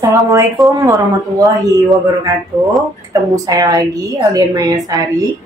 Assalamualaikum warahmatullahi wabarakatuh. Ketemu saya lagi, Aldian Mayasari.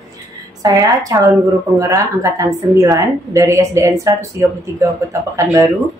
Saya calon guru penggerak angkatan 9 dari SDN 133 Kota Pekanbaru.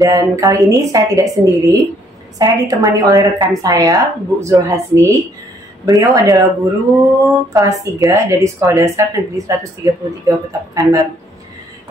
Dan kali ini saya tidak sendiri. Saya ditemani oleh rekan saya, Bu Zulhasni. Beliau adalah guru kelas 3 dari Sekolah Dasar Negeri 133 Kota Pekanbaru.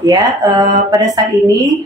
Ya, pada saat ini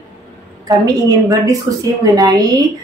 kami ingin berdiskusi mengenai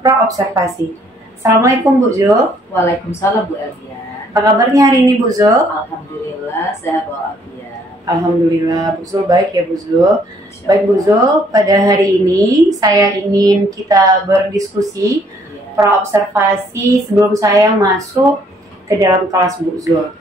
pra-observasi. Assalamualaikum Bu Zul. Waalaikumsalam Bu Elvia. Apa kabarnya hari ini Bu Zul? Alhamdulillah sehat walafiat. Alhamdulillah Bu Zul baik ya Bu Zul. Baik Bu Zul, pada hari ini saya ingin kita berdiskusi pra-observasi sebelum saya masuk ke dalam kelas Bu Zul.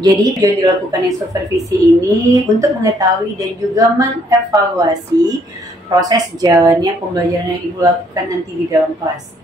Jadi tujuan dilakukannya supervisi ini untuk mengetahui dan juga mengevaluasi proses jalannya pembelajaran yang Ibu lakukan nanti di dalam kelas.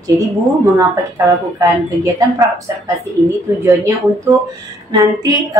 Jadi Bu, mengapa kita lakukan kegiatan pra-observasi ini? Tujuannya untuk nanti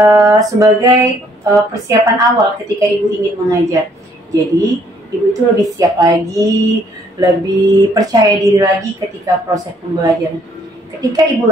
sebagai persiapan awal ketika Ibu ingin mengajar. Jadi Ibu itu lebih siap lagi, lebih percaya diri lagi ketika proses pembelajaran. Ketika Ibu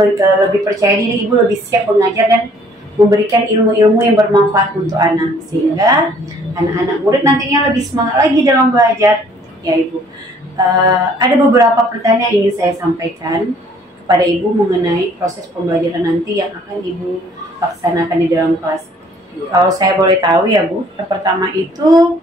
lebih percaya diri, Ibu lebih siap mengajar dan memberikan ilmu-ilmu yang bermanfaat untuk anak, sehingga anak-anak murid nantinya lebih semangat lagi dalam belajar. Ya Ibu, ada beberapa pertanyaan yang ingin saya sampaikan kepada Ibu mengenai proses pembelajaran nanti yang akan Ibu laksanakan di dalam kelas. Kalau saya boleh tahu ya Bu, yang pertama itu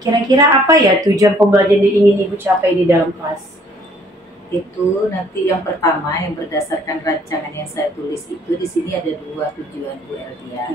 kira-kira apa ya tujuan pembelajaran yang ingin Ibu capai di dalam kelas? Itu nanti yang pertama yang berdasarkan rancangan yang saya tulis itu di sini ada 2 tujuan Bu Elvia.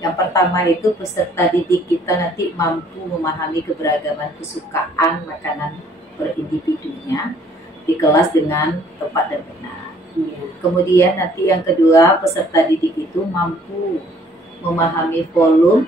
Yang pertama itu peserta didik kita nanti mampu memahami keberagaman kesukaan makanan per individunya di kelas dengan tepat dan benar. Kemudian nanti yang kedua, peserta didik itu mampu memahami volume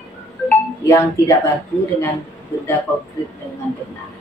yang tidak baku dengan benda konkret dengan benar.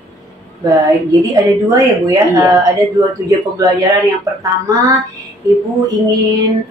Baik, jadi ada 2 ya Bu ya. Ada 2 tujuan pembelajaran. Yang pertama, Ibu ingin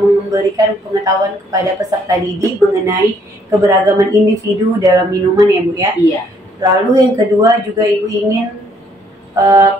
memberikan pengetahuan kepada peserta didik mengenai keberagaman individu dalam minuman ya Bu ya. Iya. Lalu yang kedua juga Ibu ingin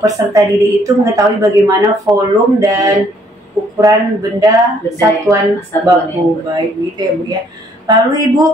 peserta didik itu mengetahui bagaimana volume dan ukuran benda satuan baku. Baik, gitu ya Bu ya. Lalu Ibu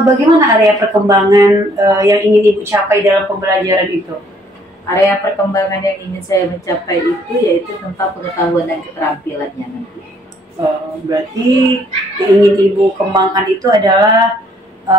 bagaimana area perkembangan yang ingin Ibu capai dalam pembelajaran itu? Area perkembangan yang ingin saya mencapai itu yaitu tentang pengetahuan dan keterampilannya nanti. Berarti yang ingin Ibu kembangkan itu adalah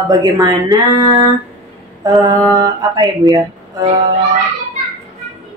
bagaimana apa ya Bu ya?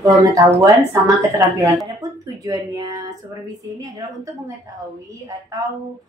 Pengetahuan sama keterampilan. Adapun tujuannya supervisi ini adalah untuk mengetahui atau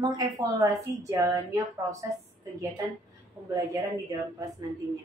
mengevaluasi jalannya proses kegiatan pembelajaran di dalam kelas nantinya.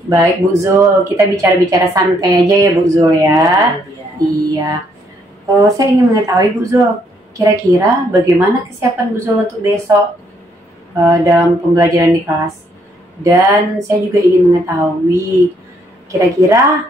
Baik Bu Zul, kita bicara-bicara santai aja ya Bu Zul ya. Iya. Saya ingin mengetahui Bu Zul, kira-kira bagaimana kesiapan Bu Zul untuk besok dalam pembelajaran di kelas? Dan saya juga ingin mengetahui kira-kira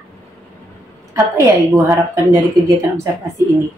apa ya Ibu harapkan dari kegiatan observasi ini?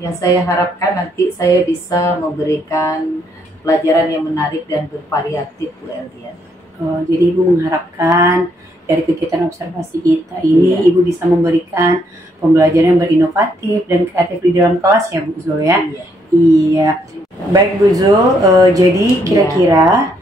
Yang saya harapkan nanti saya bisa memberikan pelajaran yang menarik dan bervariatif Bu Elvia. Jadi Ibu mengharapkan dari kegiatan observasi kita ini Ibu bisa memberikan pembelajaran yang berinovatif dan kreatif di dalam kelas ya Bu Zul ya. Iya. Baik Bu Zul, jadi kira-kira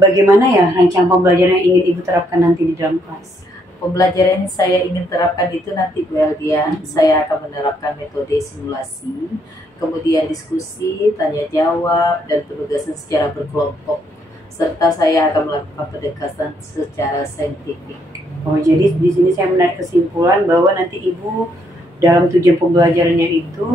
bagaimana ya rancangan pembelajaran yang ingin Ibu terapkan nanti di dalam kelas? Pembelajaran yang saya ingin terapkan itu nanti Bu Elvia, saya akan menerapkan metode simulasi, kemudian diskusi, tanya jawab, dan penugasan secara berkelompok, serta saya akan melakukan pendekatan secara saintifik. Jadi di sini saya menarik kesimpulan bahwa nanti Ibu dalam tujuan pembelajarannya itu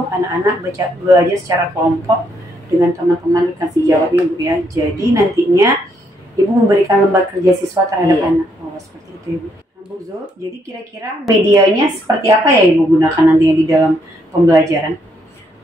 anak-anak belajar secara kelompok dengan teman-teman kasih jawabnya Bu ya. Jadi nantinya Ibu memberikan lembar kerja siswa terhadap anak. Seperti itu Ibu. Bu Zul, jadi kira-kira medianya seperti apa ya Ibu gunakan nantinya di dalam pembelajaran?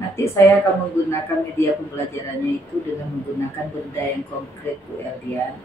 Nanti saya akan menggunakan media pembelajarannya itu dengan menggunakan benda yang konkret Bu Elvia,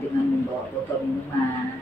dengan membawa botol minuman.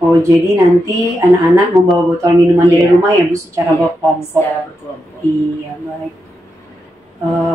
Jadi nanti anak-anak membawa botol minuman dari rumah ya Bu secara berkelompok? Secara berkelompok. Iya, baik.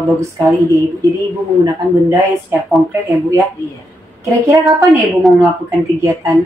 Bagus sekali ide Ibu. Jadi Ibu menggunakan benda yang secara konkret ya Bu ya? Iya. Kira-kira kapan ya Ibu mau melakukan kegiatan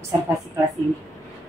observasi kelas ini?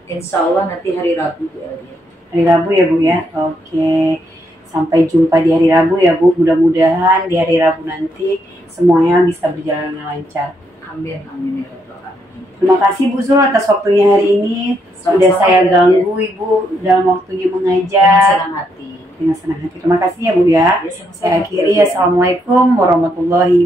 Insya Allah nanti hari Rabu Bu Elia. Hari Rabu ya Bu ya. Oke. Sampai jumpa di hari Rabu ya Bu. Mudah-mudahan di hari Rabu nanti semuanya bisa berjalan dengan lancar. Amin amin ya Rabbal alamin. Terima kasih Bu Zul atas waktunya hari ini. Sudah saya ganggu Ibu dalam waktunya Dengan mengajar. senang hati. Dengan senang hati. Terima kasih ya Bu ya. Ya, sama-sama, Saya Bu akhiri. Elia. Assalamualaikum warahmatullahi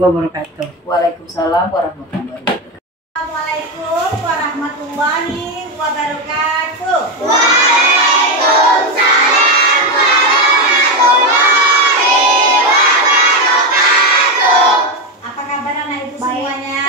wabarakatuh. Waalaikumsalam warahmatullahi wabarakatuh. Assalamualaikum warahmatullahi wabarakatuh. Apa kabar anak ibu semuanya?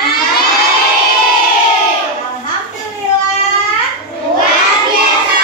Alhamdulillah. Luar biasa.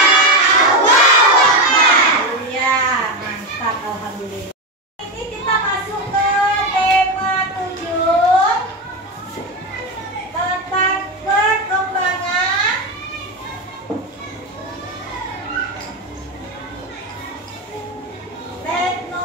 Iya, mantap alhamdulillah. Ini kita masuk ke tema 7 tentang perkembangan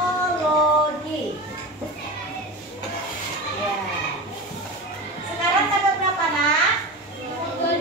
teknologi. Ya. Sekarang tanggal berapa, Nak?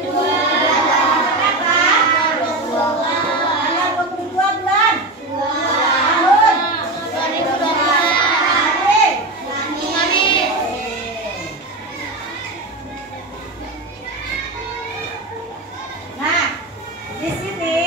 Berapa? Tanggal 22 bulan. Tahun. Langit. Nah, di sini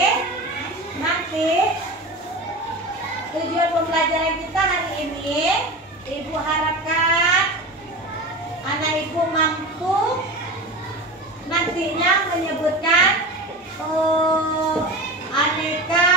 nanti tujuan pembelajaran kita hari ini, Ibu harapkan anak ibu mampu nantinya menyebutkan aneka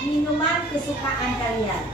minuman kesukaan kalian.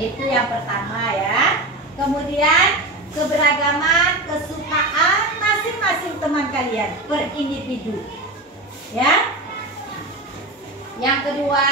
Itu yang pertama ya. Kemudian keberagaman kesukaan masing-masing teman kalian per individu. Ya. Yang kedua,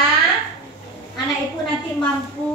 anak ibu nanti mampu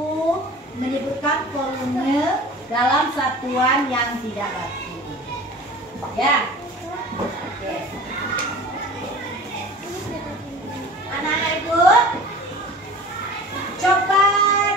menyebutkan volume dalam satuan yang tidak baku. Ya. Oke. Anak-anak ibu, coba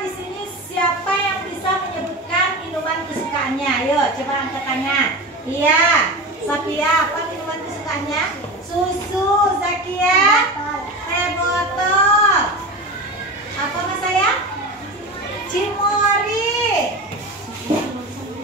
di sini siapa yang bisa menyebutkan minuman kesukaannya? Ayo, coba angkat tangan. Iya. Safia, apa minuman kesukaannya? Susu. Zakia, teh botol. Apa mas saya? Cimori.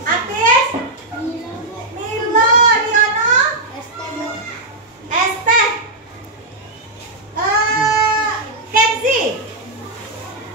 Atis? Milo. Riono? Es teh. Kenzi.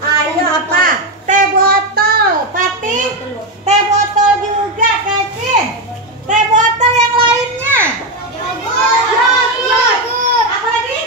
Ayo apa? Teh botol. Pati? Teh botol juga Kevin. Teh botol yang lainnya. Yogurt. Apa lagi?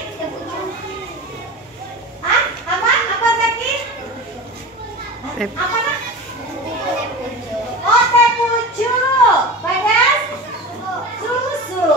Hah? Apa Zaki? Apa nak? Oh, teh pucuk. Bagas? Susu.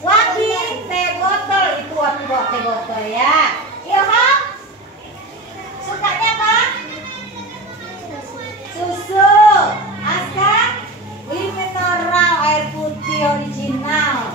Wapi, teh botol. Itu wapi bawa teh botol ya. Ilham? Sukanya apa? Susu. Aska? Wih, mineral, air putih original.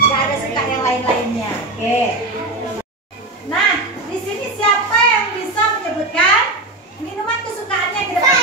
Gak ada suka yang lain-lainnya. Oke. Nah, di sini siapa yang bisa menyebutkan minuman kesukaannya ke depan?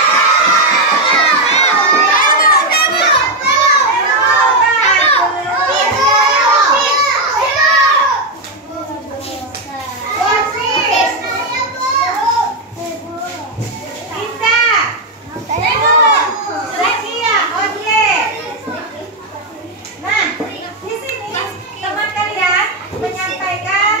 Menyampaikan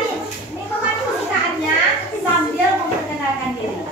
minuman kesukaannya sambil memperkenalkan diri.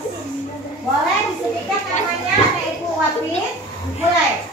Boleh disebutkan namanya, Ibu Wapin. Mulai.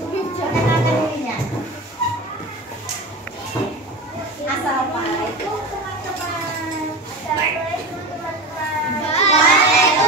Perkenalkan dirinya. Assalamualaikum teman-teman. Assalamualaikum teman-teman.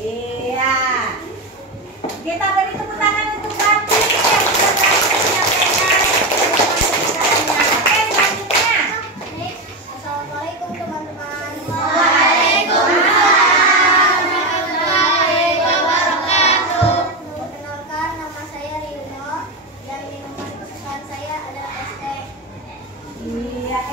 Iya. Kita beri tepuk tangan untuk Wapin yang sudah berhasil menyampaikan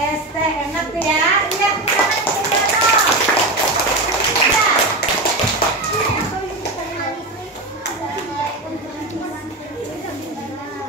es teh enak tuh ya. Lihat tangan Cendana.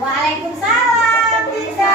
Waalaikumsalam, Dinda.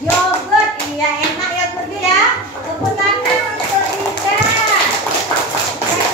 Yogurt, iya enak yogurt ya. Tepuk tangan untuk Dinda.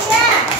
Ya.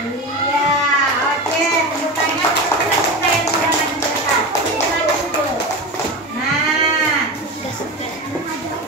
Iya, oke. Tepuk tangan untuk kita yang sudah maju dekat. Silakan duduk. Nah,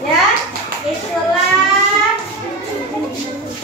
ya, itulah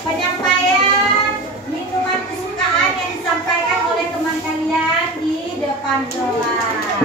penyampaian minuman kesukaan yang disampaikan oleh teman kalian di depan kelas.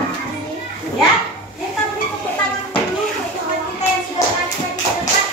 Ya, kita beri tepuk tangan dulu untuk teman kita yang sudah maju di depan.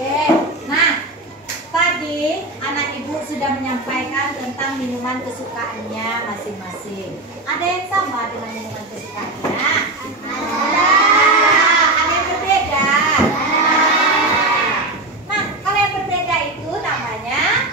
Oke, nah tadi anak ibu sudah menyampaikan tentang minuman kesukaannya masing-masing. Ada yang sama dengan minuman kesukaannya? Ada. Ada yang berbeda? Nah, kalau yang berbeda itu namanya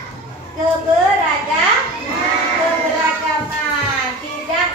keberagaman. Tidak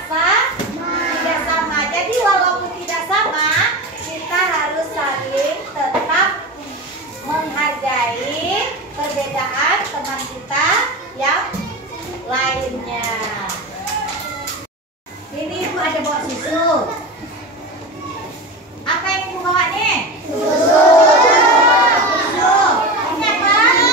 sama. Jadi walaupun tidak sama, kita harus saling tetap menghargai perbedaan teman kita yang lainnya. Ini ibu ada bawa susu. Apa yang ibu bawa nih? Susu. Ini apa?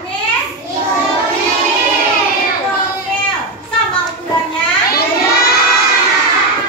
Ini? Indomil. Sama ukurannya?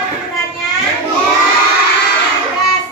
Ukurannya? Yes.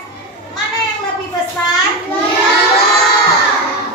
Mana yang lebih besar?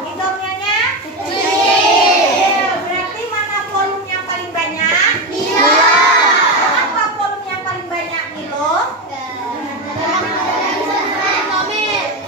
Indomilnya? Kecil. Berarti mana volume yang paling banyak? Apa volume yang paling banyak, Milo?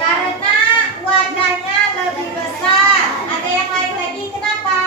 Karena wadahnya lebih besar. Ada yang lain lagi? Kenapa?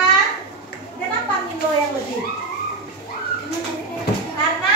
Kenapa Milo yang lebih? Karena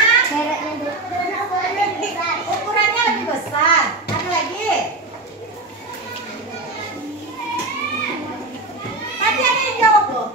ukurannya lebih besar. Ada lagi? Tadi ada yang jawab loh.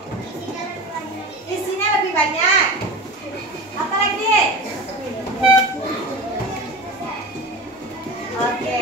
Isinya lebih banyak. Apa lagi? Oke.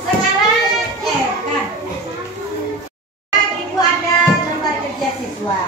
Sekarang ibu ada lembar kerja siswa.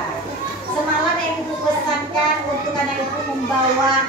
Semalam yang ibu pesankan untuk anak ibu membawa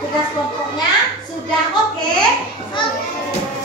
tugas kelompoknya sudah oke?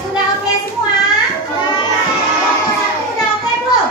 Sudah oke semua? Kelompok satu sudah oke belum?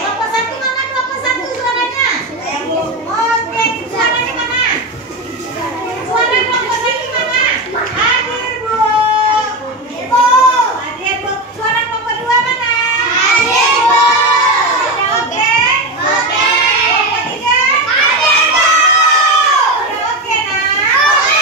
Kelompok satu mana? Kelompok satu suaranya? Oke, suaranya mana? Suara kelompok satu mana? Hadir bu. Ibu. Hadir bu. Suara kelompok dua mana? Hadir bu. Sudah oke? Oke. Kelompok tiga? Hadir bu. Sudah oke nak? Oke.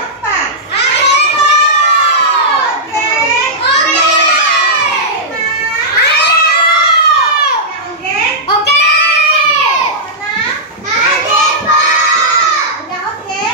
Apa? Hadir bu. Oke. Oke. Oke. Oke. Udah oke?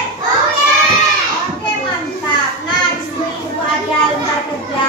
Oke, mantap. Nah, di sini ibu ada lembar kerja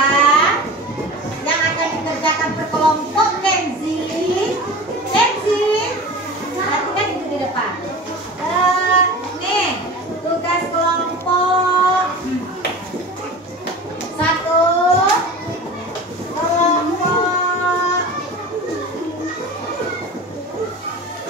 yang akan dikerjakan per kelompok. Kenzi, nanti kan itu di depan. Nih, tugas kelompok satu, kelompok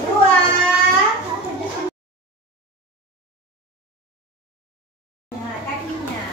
dua. Nah, kakinya.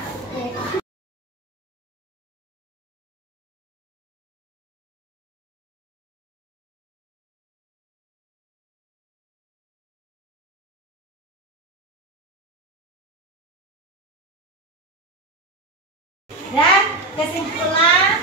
Dan kesimpulan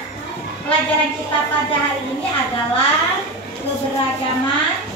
pelajaran kita pada hari ini adalah keberagaman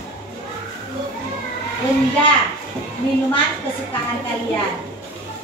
benda minuman kesukaan kalian.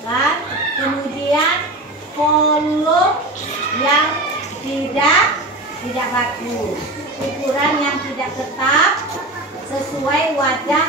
Dan kemudian volume yang tidak baku. Ukuran yang tidak tetap sesuai wadah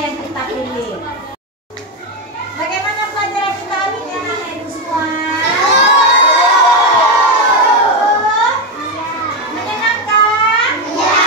yang kita pilih. Bagaimana pelajaran kita hari ini anak-anak ibu semua? Menyenangkan? Iya.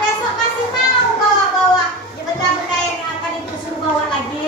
Besok masih mau bawa-bawa benda-benda yang akan ibu suruh bawa lagi?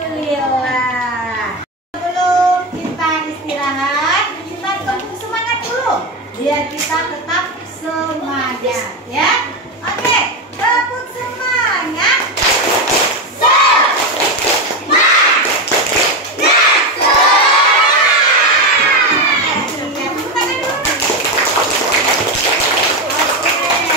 Alhamdulillah. Sebelum kita istirahat, kita tepuk semangat dulu biar kita tetap semangat, ya. Oke, tepuk semangat.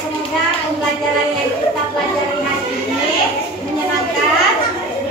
Semoga pembelajaran yang kita pelajari hari ini menyenangkan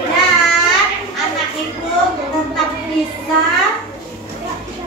dan anak ibu tetap bisa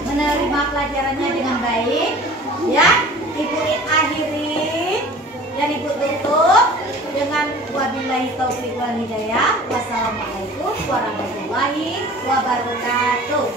menerima pelajarannya dengan baik, ya. Ibu akhiri dan ibu tutup dengan wabillahi taufiq wal hidayah. Wassalamualaikum warahmatullahi wabarakatuh.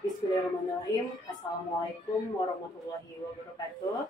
Bismillahirrahmanirrahim. Assalamualaikum warahmatullahi wabarakatuh.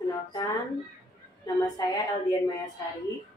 Kenalkan, nama saya Eldian Mayasari.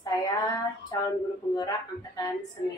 Saya calon guru penggerak angkatan 9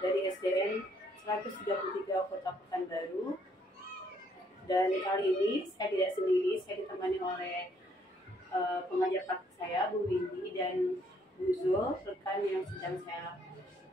dari SDN 133 Kota Pekanbaru. Dan kali ini saya tidak sendiri, saya ditemani oleh pengajar praktik saya, Bu Windy dan Bu Zul, rekan yang sedang saya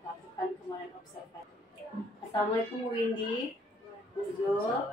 lakukan kemarin observasi. Assalamualaikum Bu Windy, Bu Zul.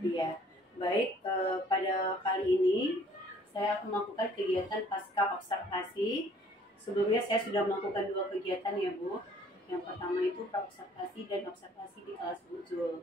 Iya, baik. Pada kali ini saya akan melakukan kegiatan pasca observasi. Sebelumnya saya sudah melakukan 2 kegiatan ya Bu. Yang pertama itu praobservasi dan observasi di kelas Bu Zul.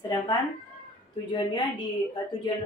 Sedangkan tujuannya tujuan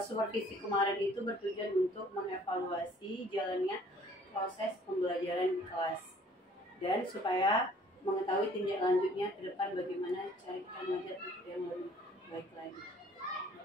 supervisi kemarin itu bertujuan untuk mengevaluasi jalannya proses pembelajaran di kelas dan supaya mengetahui tindak lanjutnya ke depan bagaimana cara kita belajar yang lebih baik lagi.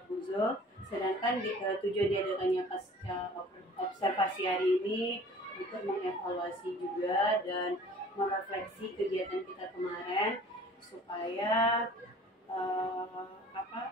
Bu Zul, sedangkan tujuan diadakannya pasca observasi hari ini untuk mengevaluasi juga dan merefleksi kegiatan kita kemarin supaya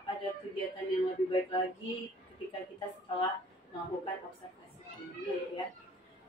ada kegiatan yang lebih baik lagi ketika kita setelah melakukan observasi ini, ya.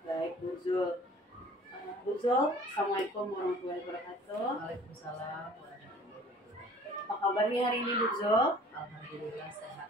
Baik Bu Zul. Bu Zul, Assalamualaikum warahmatullahi wabarakatuh. Waalaikumsalam. Apa kabarnya hari ini Bu Zul? Alhamdulillah sehat.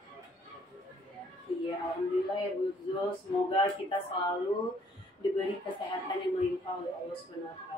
Iya, alhamdulillah ya Bu Zul. Semoga kita selalu diberi kesehatan yang melimpah oleh Allah SWT.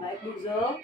Baik Bu Zul,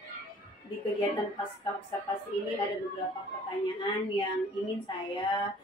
di kegiatan pasca observasi ini ada beberapa pertanyaan yang ingin saya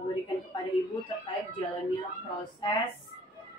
berikan kepada Ibu terkait jalannya proses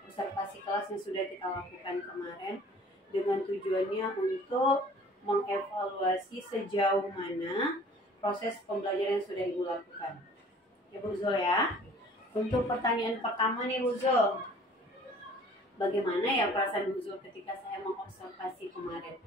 observasi kelas yang sudah kita lakukan kemarin dengan tujuannya untuk mengevaluasi sejauh mana proses pembelajaran yang sudah Ibu lakukan. Ya Bu Zul ya. Untuk pertanyaan pertama nih Bu Zul, bagaimana ya perasaan Bu Zul ketika saya mengobservasi kemarin?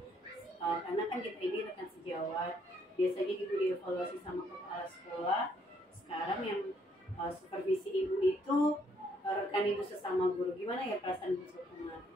Karena kan kita ini rekan sejawat, biasanya Ibu dievaluasi sama kepala sekolah. Sekarang yang supervisi Ibu itu rekan Ibu sesama guru. Gimana ya perasaan Bu Zul kemarin?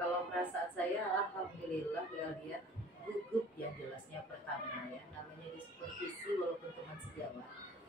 Kalau perasaan saya alhamdulillah ya gugup ya, jelasnya pertama ya, namanya di supervisi walaupun teman sejawat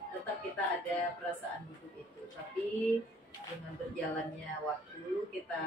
tetap kita ada perasaan gugup itu, tapi dengan berjalannya waktu kita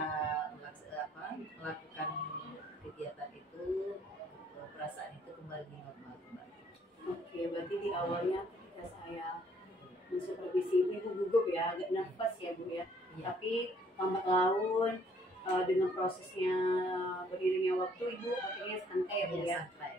melakukan kegiatan itu, perasaan itu kembali normal kembali. Oke, berarti di awalnya ketika saya mensupervisi Ibu gugup ya, agak nervous ya Bu ya. Tapi lambat laun dengan prosesnya beriringnya waktu Ibu akhirnya santai ya Bu ya. Santai.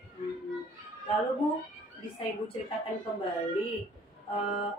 Lalu Bu, bisa Ibu ceritakan kembali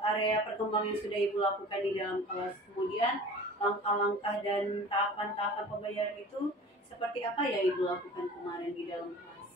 area perkembangan yang sudah Ibu lakukan di dalam kelas, kemudian langkah-langkah dan tahapan-tahapan pembelajaran itu seperti apa ya Ibu lakukan kemarin di dalam kelas?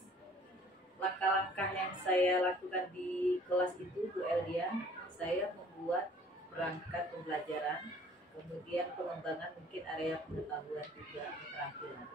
Langkah-langkah yang saya lakukan di kelas itu Bu Eldia, saya membuat perangkat pembelajaran, kemudian pengembangan mungkin area pengetahuan juga, keterampilan.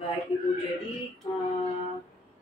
Baik Ibu, jadi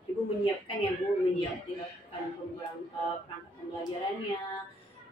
Ibu menyiapkan ya Bu, menyiapkan perangkat pembelajarannya,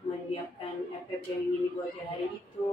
menyiapkan FFP yang ingin dibuat di hari itu,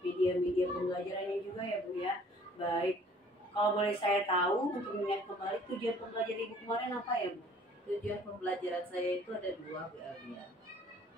media-media pembelajarannya juga ya Bu ya. Baik, kalau boleh saya tahu untuk mengingat kembali tujuan pembelajaran Ibu kemarin apa ya Bu? Tujuan pembelajaran saya itu ada dua, Bu Elia.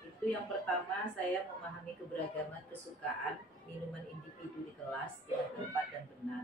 Itu yang pertama, saya memahami keberagaman kesukaan minuman individu di kelas dengan tepat dan benar.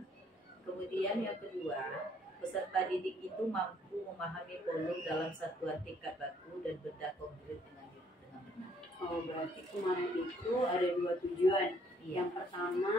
Kemudian yang kedua, peserta didik itu mampu memahami volume dalam satuan tingkat baku dan benda konkret dengan benar. Oh, berarti kemarin itu ada dua tujuan. Iya. Yang pertama,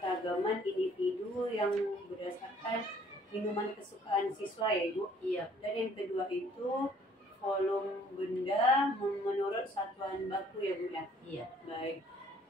keragaman individu yang berdasarkan minuman kesukaan siswa ya Ibu. Iya. Dan yang kedua itu volume benda menurut satuan baku ya Bu ya. Iya. Baik.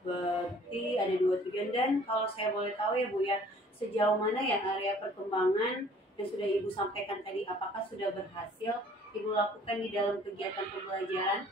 Berarti ada dua tujuan, dan kalau saya boleh tahu ya Bu ya, sejauh mana ya area perkembangan yang sudah Ibu sampaikan tadi, apakah sudah berhasil Ibu lakukan di dalam kegiatan pembelajaran?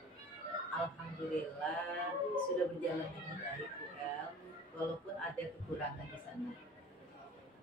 Alhamdulillah sudah berjalan dengan baik, Bu El, walaupun ada kekurangan di sana.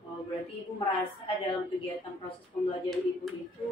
Oh, berarti Ibu merasa dalam kegiatan proses pembelajaran Ibu itu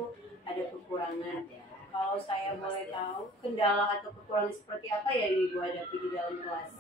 ada kekurangan. Kalau saya boleh tahu, kendala atau kekurangan seperti apa yang Ibu hadapi di dalam kelas?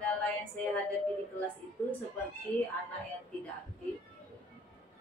Kendala yang saya hadapi di kelas itu seperti anak yang tidak aktif,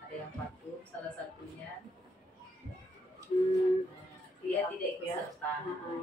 ada yang patuh salah satunya, dia tidak ikut serta.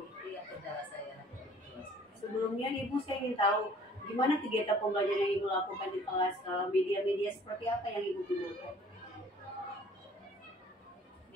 Itu yang kendala saya hadapi di kelas. Sebelumnya Ibu, saya ingin tahu gimana kegiatan pembelajaran yang Ibu lakukan di kelas, media-media seperti apa yang Ibu gunakan?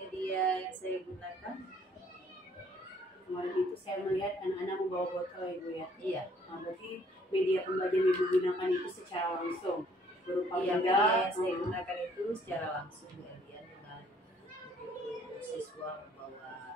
Media yang saya gunakan, kemarin itu saya melihat anak-anak membawa botol Ibu ya. iya. Nah, berarti media pembelajaran Ibu gunakan itu secara langsung berupa Iya, benda. media yang saya gunakan itu secara langsung, Bu Elian, dengan siswa membawa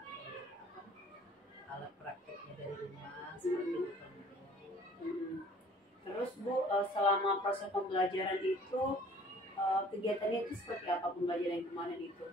alat prakteknya dari rumah seperti itu. Terus Bu, selama proses pembelajaran itu kegiatannya itu seperti apa pembelajaran yang kemarin itu?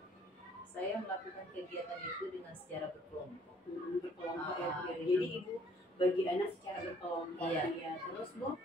Saya melakukan kegiatan itu dengan secara berkelompok. Berkelompok ya Bu. Jadi Ibu bagi anak secara berkelompok. Iya. Ya. Terus Bu?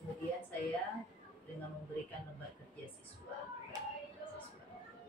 Kemudian saya dengan memberikan lembar kerja siswa.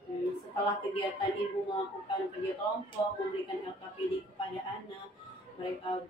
Setelah kegiatan Ibu melakukan kerja kelompok, memberikan LKPD kepada anak, mereka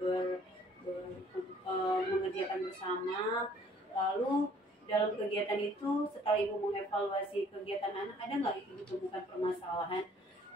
mengerjakan bersama. Lalu dalam kegiatan itu, setelah Ibu mengevaluasi kegiatan anak, ada nggak Ibu temukan permasalahan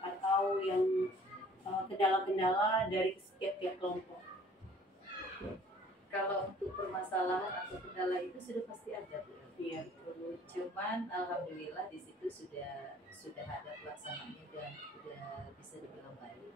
atau yang kendala-kendala dari setiap kelompok? Kalau untuk permasalahan atau kendala itu sudah pasti ada, Bu. Iya. Cuman alhamdulillah di situ sudah ada pelaksanaannya dan sudah bisa dibilang baik.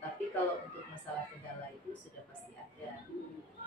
Tapi kalau untuk masalah kendala itu sudah pasti ada.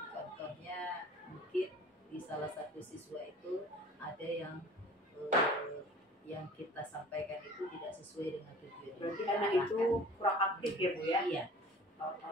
Contohnya mungkin di salah satu siswa itu ada yang kita sampaikan itu tidak sesuai dengan tujuan. Berarti anak itu kurang aktif ya Bu ya? Iya.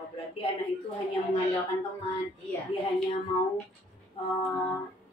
Berarti anak itu hanya mengandalkan teman. Iya. Dia hanya mau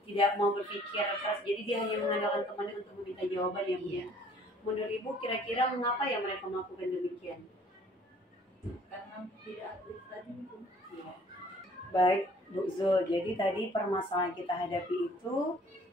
tidak mau berpikir keras, jadi dia hanya mengandalkan temannya untuk meminta jawaban ya Bu. Iya. Menurut Ibu kira-kira mengapa ya mereka melakukan demikian? Karena tidak aktif tadi, Bu. Iya. Baik Bu Zul, jadi tadi permasalahan kita hadapi itu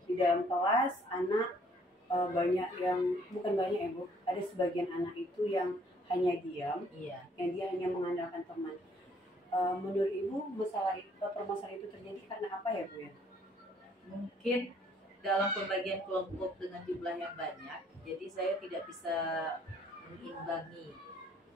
di dalam kelas anak banyak yang, bukan banyak ya Bu, ada sebagian anak itu yang hanya diam, Iya. yang dia hanya mengandalkan teman. Menurut Ibu permasalahan itu terjadi karena apa ya Bu ya? Mungkin dalam pembagian kelompok dengan jumlah yang banyak, jadi saya tidak bisa mengimbangi,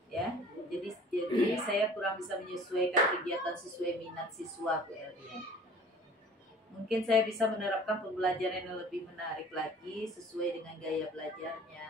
ya. Jadi saya kurang bisa menyesuaikan kegiatan sesuai minat siswa, Bu Elian. Mungkin saya bisa menerapkan pembelajaran yang lebih menarik lagi sesuai dengan gaya belajarnya,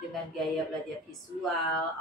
dengan gaya belajar visual,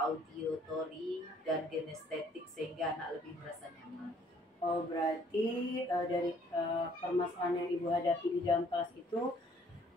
auditory, dan kinestetik sehingga anak lebih merasa nyaman. Oh, berarti dari permasalahan yang Ibu hadapi di dalam kelas itu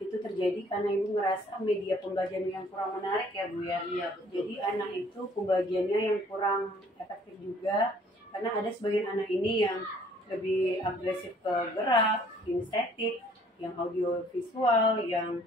terjadi karena Ibu merasa media pembelajaran yang kurang menarik ya Bu ya? Iya, betul. Jadi anak itu pembagiannya yang kurang efektif juga, karena ada sebagian anak ini yang lebih agresif ke gerak, kinestetik, yang audio visual, yang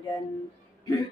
dan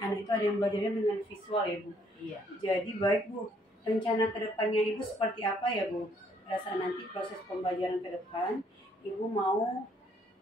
anak itu ada yang belajarnya dengan visual ya Bu. Iya. Jadi baik Bu, rencana kedepannya Ibu seperti apa ya Bu? Pada saat nanti proses pembelajaran ke depan, Ibu mau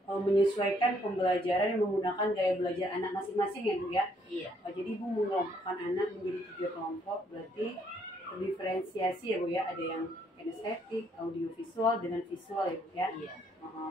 menyesuaikan pembelajaran yang menggunakan gaya belajar anak masing-masing ya Bu ya. Iya. Jadi Ibu mengelompokkan anak menjadi 3 kelompok, berarti terdiferensiasi ya Bu ya, ada yang kinestetik, audiovisual, dengan visual ya Bu ya. Iya.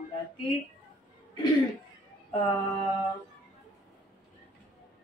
Berarti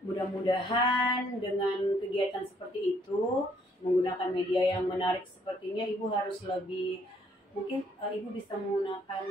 mudah-mudahan dengan kegiatan seperti itu, menggunakan media yang menarik sepertinya, Ibu harus lebih, mungkin Ibu bisa menggunakan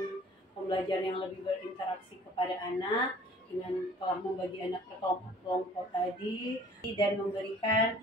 pembelajaran yang lebih berinteraksi kepada anak dengan telah membagi anak ke kelompok-kelompok tadi dan memberikan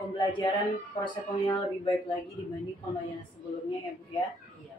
pembelajaran proses yang lebih baik lagi dibanding pembelajaran sebelumnya ya Bu ya. Iya.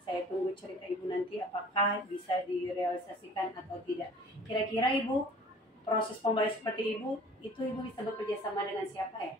Saya tunggu cerita Ibu nanti apakah bisa direalisasikan atau tidak. Kira-kira Ibu, proses pembelajaran seperti Ibu, itu Ibu bisa bekerja sama dengan siapa ya?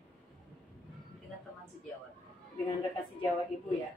Dengan teman sejawat. Dengan rekan sejawat Ibu ya.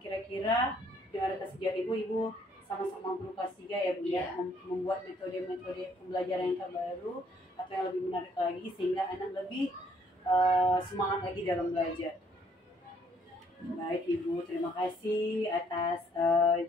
Kira-kira dengan rekan sejawat Ibu sama-sama berkelas 3 ya Bu ya, membuat metode-metode pembelajaran yang terbaru atau yang lebih menarik lagi sehingga anak lebih semangat lagi dalam belajar. Baik Ibu, terima kasih atas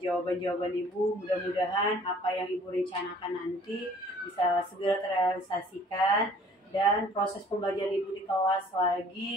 jawaban-jawaban Ibu. Mudah-mudahan apa yang Ibu rencanakan nanti bisa segera terrealisasikan dan proses pembelajaran Ibu di kelas lagi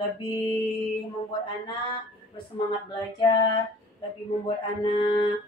lebih membuat anak bersemangat belajar, lebih membuat anak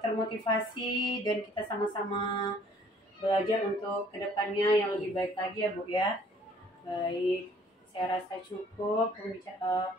termotivasi dan kita sama-sama belajar untuk kedepannya yang lebih baik lagi ya Bu ya. Baik, saya rasa cukup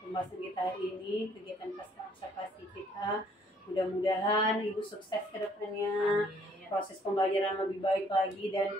pembahasan kita hari ini, kegiatan pasca observasi kita. Mudah-mudahan Ibu sukses ke depannya, proses pembelajaran lebih baik lagi dan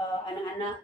anak-anak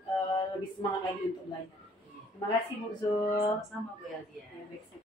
lebih semangat lagi untuk belajar. Terima kasih Bu Zul. Sama-sama Bu Eldia. Ya, baik.